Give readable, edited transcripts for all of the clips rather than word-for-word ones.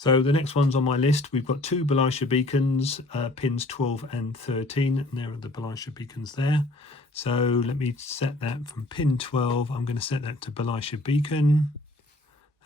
So the next ones on my list, we've got two Belisha beacons, pins 12 and 13, and there are the Belisha beacons there. So let me set that from pin 12, I'm going to set that to Belisha beacon,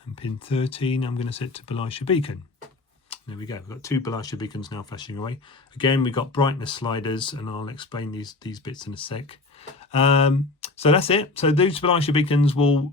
and pin 13, I'm going to set to Belisha beacon. There we go, we've got two Belisha beacons now flashing away. Again, we've got brightness sliders, and I'll explain these bits in a sec. So that's it. So those Belisha beacons will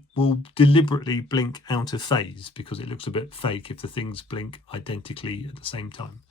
deliberately blink out of phase because it looks a bit fake if the things blink identically at the same time.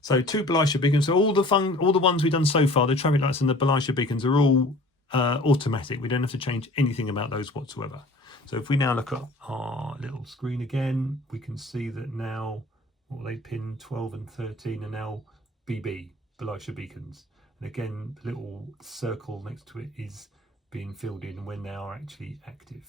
So two Belisha beacons. So all the ones we've done so far, the traffic lights and the Belisha beacons are all automatic. We don't have to change anything about those whatsoever. So if we now look at our little screen again, we can see that now what they pin 12 and 13 are now BB, Belisha beacons. And again, the little circle next to it is being filled in when they are actually active.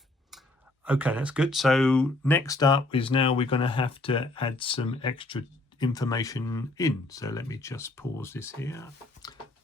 Okay, that's good. So next up is now we're going to have to add some extra information in. So let me just pause this here.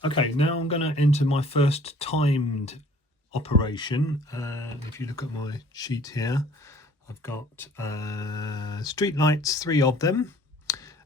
Okay, now I'm going to enter my first timed operation. If you look at my sheet here, I've got street lights, 3 of them.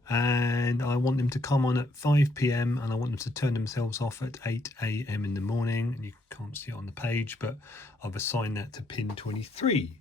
And I want them to come on at 5 p.m. and I want them to turn themselves off at 8 a.m. in the morning. And you can't see it on the page, but I've assigned that to pin 23.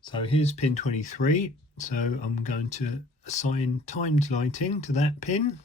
So here's pin 23. So I'm going to assign timed lighting to that pin.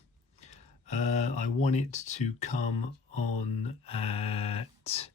I want it to come on at,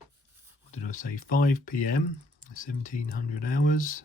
what did I say, 5 p.m. 1700 hours.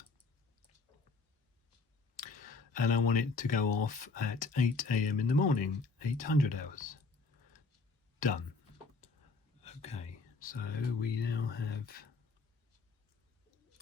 And I want it to go off at 8 a.m. in the morning, 800 hours. Done. Okay, so we now have,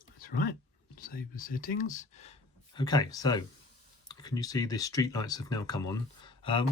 that's right, save the settings. Okay, so can you see the street lights have now come on?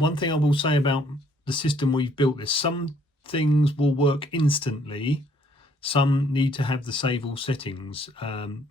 One thing I will say about the system we've built is some things will work instantly, some need to have the save all settings, and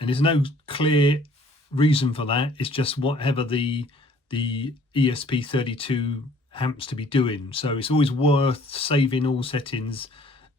there's no clear reason for that. It's just whatever the ESP32 happens to be doing. So it's always worth saving all settings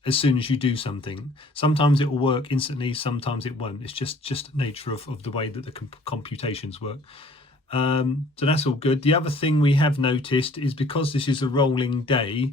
as soon as you do something. Sometimes it will work instantly, sometimes it won't. It's just nature of the way that the computations work. So that's all good. The other thing we have noticed is because this is a rolling day,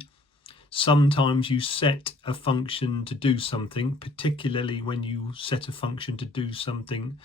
sometimes you set a function to do something, particularly when you set a function to do something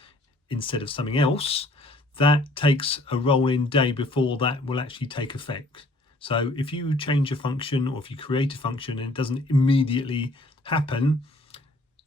instead of something else, that takes a rolling day before that will actually take effect. So if you change a function or if you create a function and it doesn't immediately happen,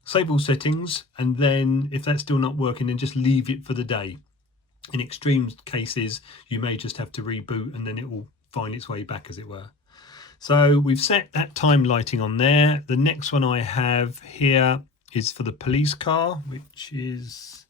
save all settings, and then if that's still not working, then just leave it for the day. In extreme cases, you may just have to reboot and then it will find its way back, as it were. So we've set that time lighting on there. The next one I have here is for the police car, which is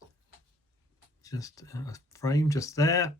just a frame just there.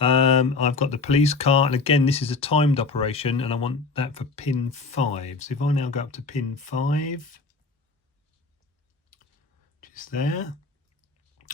I've got the police car, and again this is a timed operation, and I want that for pin 5. So if I now go up to pin 5, which is there,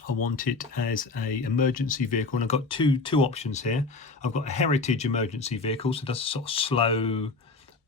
I want it as a emergency vehicle, and I've got two options here. I've got a heritage emergency vehicle, so that's a sort of slow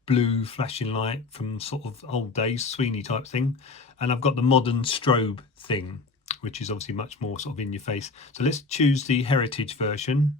blue flashing light from sort of old days, Sweeney type thing, and I've got the modern strobe thing, which is obviously much more sort of in your face. So let's choose the heritage version.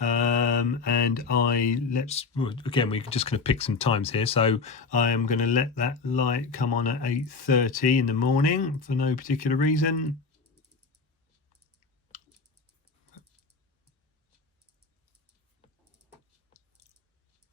And again, we're just going to pick some times here. So I am going to let that light come on at 8:30 in the morning for no particular reason.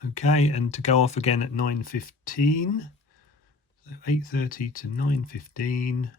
Okay, and to go off again at 9:15. So 8:30 to 9:15.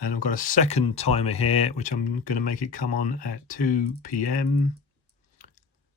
And I've got a second timer here, which I'm going to make it come on at 2 p.m,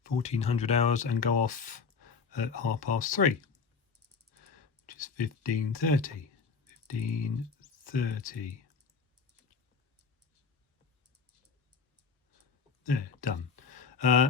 1400 hours, and go off at 3:30, which is 15:30. 15:30. There, done.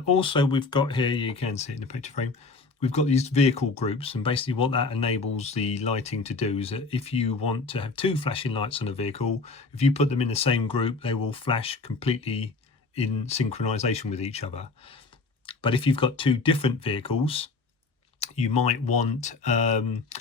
Also, we've got here, you can see it in the picture frame, we've got these vehicle groups, and basically what that enables the lighting to do is that if you want to have 2 flashing lights on a vehicle, if you put them in the same group, they will flash completely in synchronization with each other. But if you've got 2 different vehicles, you might want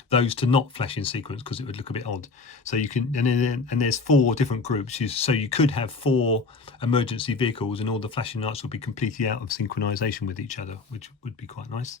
those to not flash in sequence because it would look a bit odd. So you can, and there's 4 different groups. So you could have 4 emergency vehicles and all the flashing lights would be completely out of synchronization with each other, which would be quite nice.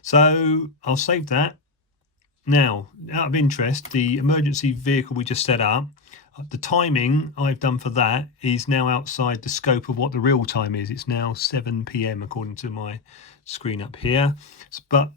So I'll save that. Now, out of interest, the emergency vehicle we just set up, the timing I've done for that is now outside the scope of what the real time is. It's now 7 p.m. according to my screen up here. But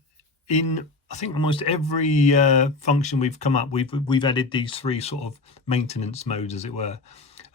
in, I think, almost every function we've come up, we've added these 3 sort of maintenance modes, as it were.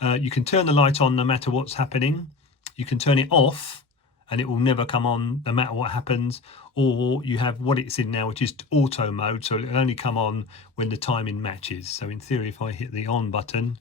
You can turn the light on no matter what's happening. You can turn it off and it will never come on no matter what happens. Or you have what it's in now, which is auto mode, so it'll only come on when the timing matches. So in theory, if I hit the on button,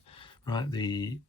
right, the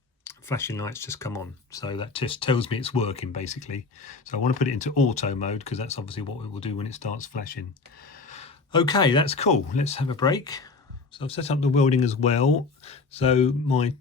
flashing lights just come on. So that just tells me it's working, basically. So I want to put it into auto mode because that's obviously what it will do when it starts flashing. Okay, that's cool. Let's have a break. So I've set up the welding as well. So my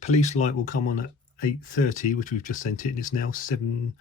police light will come on at 8:30, which we've just sent it, and it's now 7.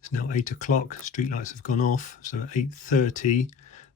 It's now 8 o'clock. Street lights have gone off. So at 8:30,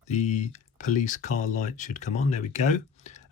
the police car light should come on. There we go.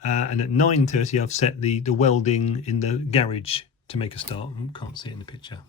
And at 9:30, I've set the welding in the garage to make a start. Can't see it in the picture.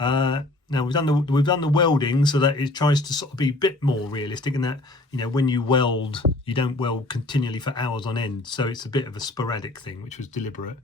Now we've done the welding so that it tries to sort of be a bit more realistic, in that, you know, when you weld, you don't weld continually for hours on end. So it's a bit of a sporadic thing, which was deliberate.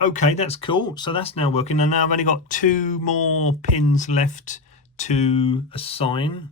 Okay, that's cool. So that's now working, and now I've only got 2 more pins left to assign.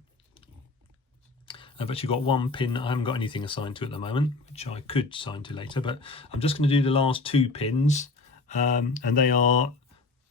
I've actually got 1 pin that I haven't got anything assigned to at the moment, which I could assign to later, but I'm just going to do the last 2 pins, and they are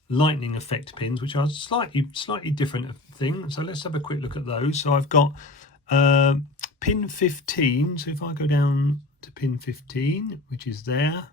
lightning effect pins, which are slightly different thing. So let's have a quick look at those. So I've got pin 15. So if I go down to pin 15, which is there,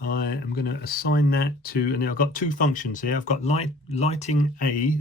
I am going to assign that to, and I've got 2 functions here. I've got lightning A,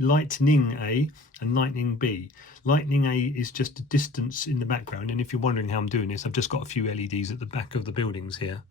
and lightning B. Lightning A is just a distance in the background, and if you're wondering how I'm doing this, I've just got a few LEDs at the back of the buildings here.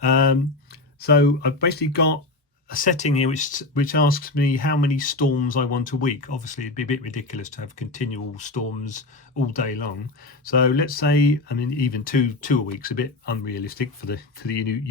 So I've basically got a setting here which asks me how many storms I want a week. Obviously, it'd be a bit ridiculous to have continual storms all day long. So let's say, I mean, even two a week's a bit unrealistic for the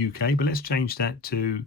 UK, but let's change that to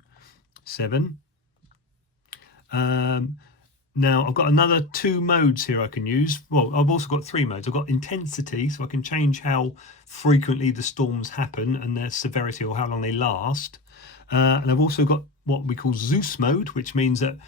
7. Now I've got another 2 modes here I can use. Well, I've also got 3 modes. I've got intensity, so I can change how frequently the storms happen and their severity, or how long they last. And I've also got what we call Zeus mode, which means that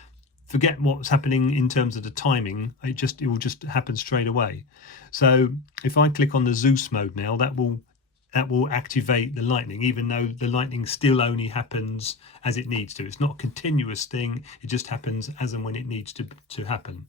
forget what's happening in terms of the timing, it will just happen straight away. So if I click on the Zeus mode now, that will activate the lightning, even though the lightning still only happens as it needs to. It's not a continuous thing, it just happens as and when it needs to happen.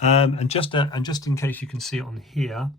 And just in case you can see it on here,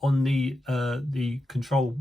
on the control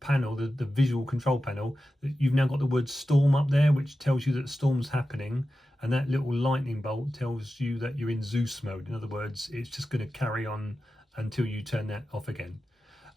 panel, the visual control panel, you've now got the word storm up there, which tells you that the storm's happening, and that little lightning bolt tells you that you're in Zeus mode. In other words, it's just going to carry on until you turn that off again.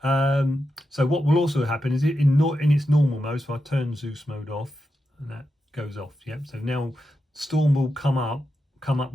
So what will also happen is in its normal mode, so I turn Zeus mode off and that goes off. Yep. So now storm will come up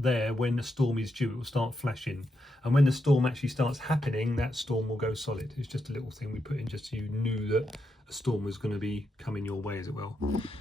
there when the storm is due. It will start flashing, and when the storm actually starts happening, that storm will go solid. It's just a little thing we put in just so you knew that a storm was going to be coming your way, as it will.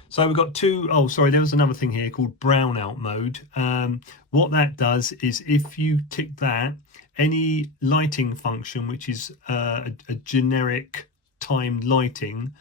So we've got 2. Oh, sorry, there was another thing here called brownout mode. What that does is, if you tick that, any lighting function which is a generic timed lighting,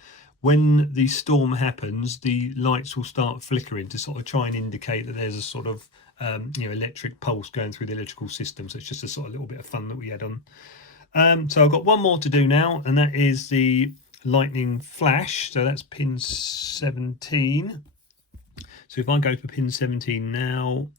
when the storm happens, the lights will start flickering to sort of try and indicate that there's a sort of electric pulse going through the electrical system. So it's just a sort of little bit of fun that we add on. So I've got 1 more to do now, and that is the lightning flash. So that's pin 17. So if I go for pin 17 now,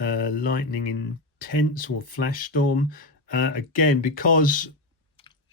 lightning intense or flash storm, again, because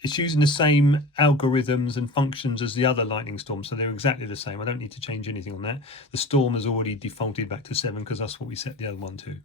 it's using the same algorithms and functions as the other lightning storm, so they're exactly the same. I don't need to change anything on that. The storm has already defaulted back to 7 because that's what we set the other one to.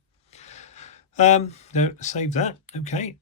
Save that. Okay,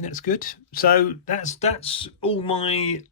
that's good. So that's all my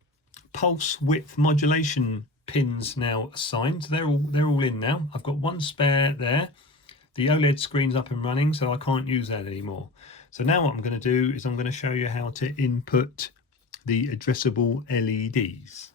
pulse width modulation pins now assigned. They're all in now. I've got 1 spare there. the OLED screen's up and running, so I can't use that anymore. So now what I'm going to do is I'm going to show you how to input the addressable LEDs.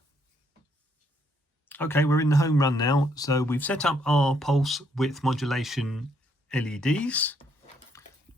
Okay, we're in the home run now. So we've set up our pulse width modulation LEDs,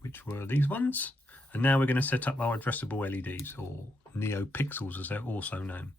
which were these ones. And now we're going to set up our addressable LEDs, or NeoPixels as they're also known.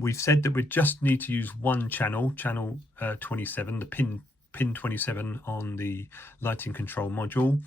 We've said that we just need to use one channel, channel 27, the pin 27 on the lighting control module.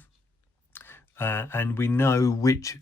And we know which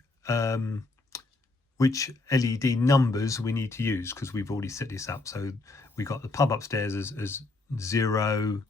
LED numbers we need to use because we've already set this up. So we got the pub upstairs as 0,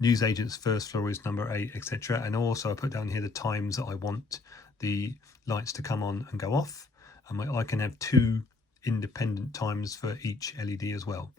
newsagent's first floor is number 8, etc. And also I put down here the times that I want the lights to come on and go off. And I can have 2 independent times for each LED as well.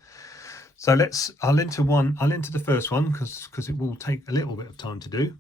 So I'll enter the first one because it will take a little bit of time to do.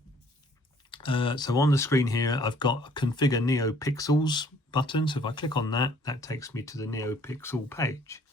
So on the screen here, I've got a configure NeoPixels button. So if I click on that, that takes me to the NeoPixel page.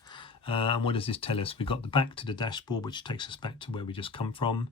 And what does this tell us? We've got the back to the dashboard, which takes us back to where we just come from.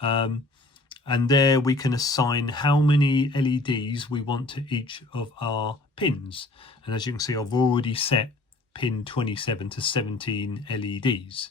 And there we can assign how many LEDs we want to each of our pins. And as you can see, I've already set pin 27 to 17 LEDs.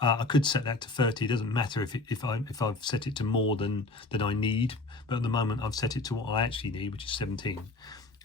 I could set that to 30. It doesn't matter if I've set it to more than I need. But at the moment, I've set it to what I actually need, which is 17.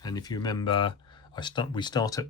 And if you remember, we start at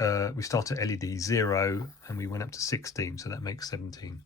LED 0 and we went up to 16, so that makes 17.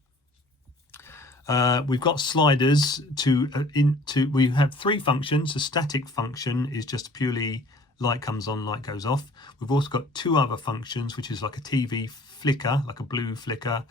We've got sliders we have 3 functions. The static function is just purely light comes on, light goes off. We've also got 2 other functions, which is like a TV flicker, like a blue flicker,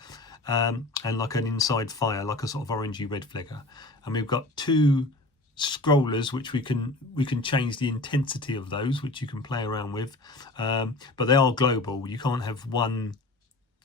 and like an inside fire, like a sort of orangey red flicker. And we've got 2 scrollers which we can change the intensity of those, which you can play around with, but they are global. You can't have one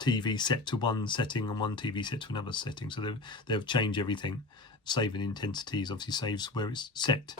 TV set to one setting and one TV set to another setting, so they'll change everything. Saving intensities obviously saves where it's set.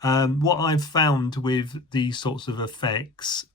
What I've found with these sorts of effects,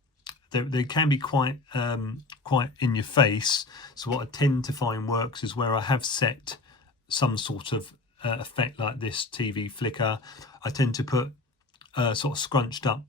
they can be quite in your face. So what I tend to find works is where I have set some sort of effect like this TV flicker. I tend to put sort of scrunched up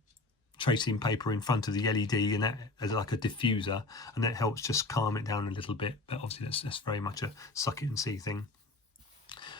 tracing paper in front of the LED, and that as like a diffuser, and that helps just calm it down a little bit. But obviously that's very much a suck it and see thing.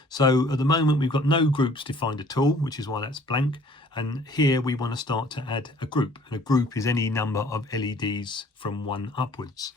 So at the moment we've got no groups defined at all, which is why that's blank. And here we want to start to add a group, and a group is any number of LEDs from 1 upwards.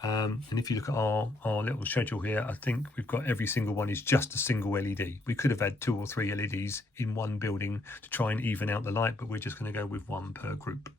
And if you look at our little schedule here, I think we've got every single one is just a single LED. We could have had 2 or 3 LEDs in one building to try and even out the light, but we're just going to go with 1 per group.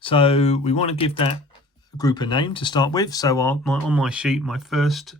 So we want to give that group a name to start with. So on my sheet, my first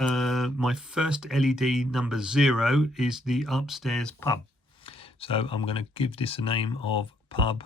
LED number 0 is the upstairs pub. So I'm going to give this a name of pub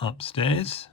upstairs.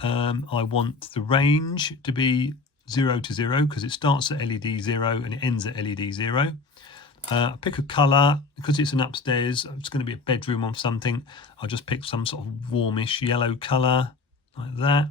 I want the range to be 0 to 0 because it starts at LED 0 and it ends at LED 0. Pick a colour because it's an upstairs. It's going to be a bedroom or something. I'll just pick some sort of warmish yellow colour like that.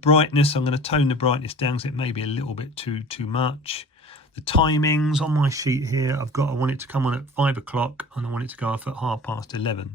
Brightness, I'm going to tone the brightness down because it may be a little bit too much. The timings on my sheet here, I want it to come on at 5 o'clock and I want it to go off at 11:30.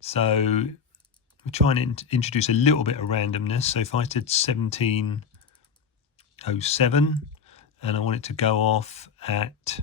So we're trying to introduce a little bit of randomness. So if I did 17:07 and I want it to go off at,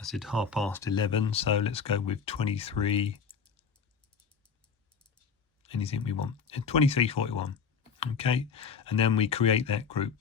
I said 11:30, so let's go with 23, anything we want, 23:41. Okay, and then we create that group.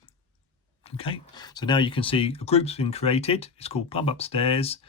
Okay, so now you can see a group's been created. It's called Pub Upstairs.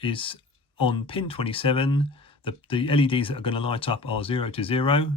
Is on pin 27. The LEDs that are going to light up are 0 to 0.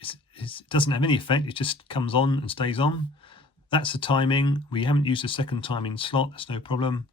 It doesn't have any effect. It just comes on and stays on. That's the timing. We haven't used a second timing slot. That's no problem.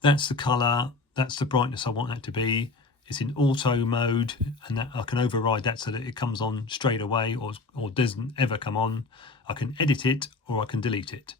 That's the color. That's the brightness I want that to be. It's in auto mode, and that I can override that so that it comes on straight away or doesn't ever come on. I can edit it or I can delete it.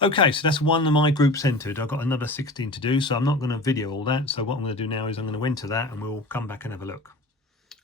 Okay, so that's one of my groups entered. I've got another 16 to do, so I'm not going to video all that. So what I'm going to do now is I'm going to enter that and we'll come back and have a look.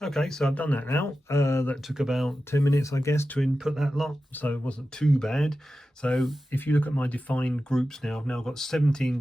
Okay, so I've done that now. That took about 10 minutes, I guess, to input that lot, so it wasn't too bad. So if you look at my defined groups now, I've now got 17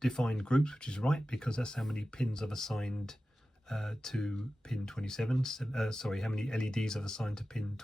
defined groups, which is right, because that's how many pins I've assigned to pin 27. Sorry, how many LEDs I've assigned to pin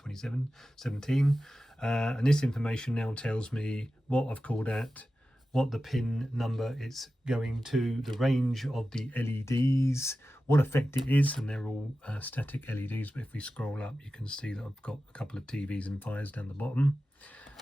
17. And this information now tells me what I've called at, what the pin number it's going to, the range of the LEDs, what effect it is, and they're all static LEDs, but if we scroll up you can see that I've got a couple of TVs and fires down the bottom.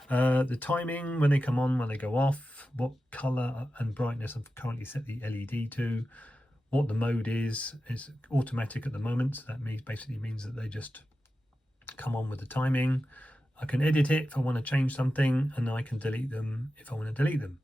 The timing, when they come on, when they go off, what colour and brightness I've currently set the LED to, what the mode is. It's automatic at the moment, so that basically means that they just come on with the timing. I can edit it if I want to change something, and I can delete them if I want to delete them.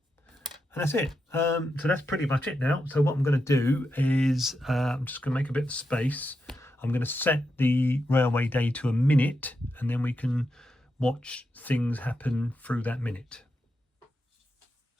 And that's it. So that's pretty much it now. So what I'm going to do is I'm just going to make a bit of space. I'm going to set the railway day to a minute, and then we can watch things happen through that minute.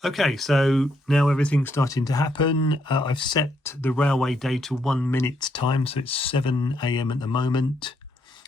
Okay, so now everything's starting to happen. I've set the railway day to 1 minute time, so it's 7 AM at the moment.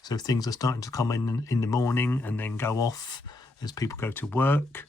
So things are starting to come in the morning and then go off as people go to work.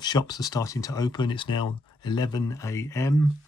Shops are starting to open. It's now 11 AM.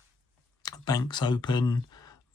Banks open.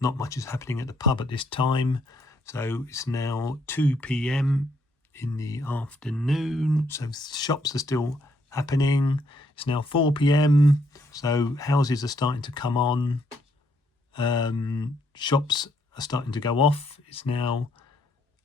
Not much is happening at the pub at this time. So it's now 2 PM in the afternoon. So shops are still happening. It's now 4 PM. So houses are starting to come on. Shops are starting to go off. It's now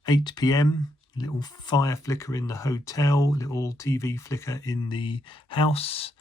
8 PM. Little fire flicker in the hotel, little TV flicker in the house.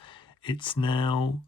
It's now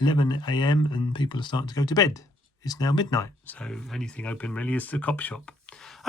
11 AM and people are starting to go to bed. It's now midnight, so only thing open really is the cop shop.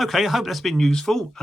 Okay, I hope that's been useful.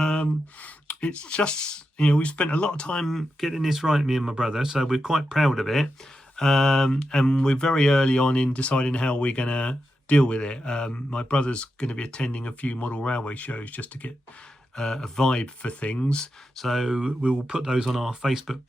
It's just, we spent a lot of time getting this right, me and my brother, so we're quite proud of it. And we're very early on in deciding how we're going to deal with it. My brother's going to be attending a few model railway shows just to get a vibe for things, so we will put those on our Facebook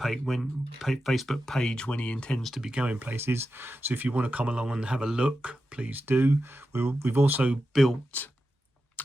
page when he intends to be going places. So if you want to come along and have a look, please do. We've also built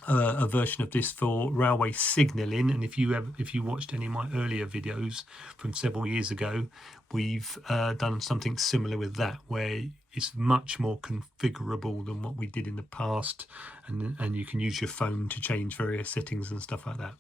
a version of this for railway signalling, and if you watched any of my earlier videos from several years ago, we've done something similar with that, where it's much more configurable than what we did in the past, and you can use your phone to change various settings and stuff like that.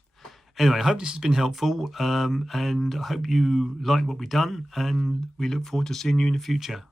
Anyway, I hope this has been helpful, and I hope you like what we've done, and we look forward to seeing you in the future.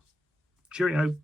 Cheerio.